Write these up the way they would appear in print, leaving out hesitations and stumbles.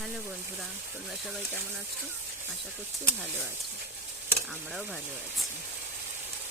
Hello বন্ধুরা, তোমরা সবাই কেমন আছো? আশা করছি ভালো আছো। আমরাও ভালো আছি।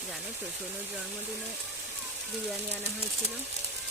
জানো তো, সোনুর জন্মদিনে বিরিয়ানি আনা হয়েছিল।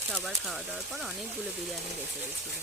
সবার খাওয়া দাওয়ার পর অনেকগুলো বিরিয়ানি বেঁচে গেছিলো।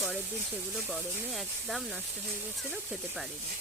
পরের দিন সেগুলো গরমে একদম নষ্ট হয়ে গেছিলো, খেতে পারিনি।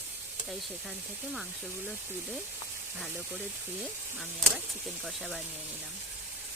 তাই সেখান থেকে মাংসগুলো তুলে ভালো করে ধুয়ে আমি আবার চিকেন কষা বানিয়ে নিলাম।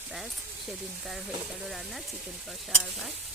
ব্যাস, সেদিনকার হয়ে গেল রান্না, চিকেন কষা আর ভাত।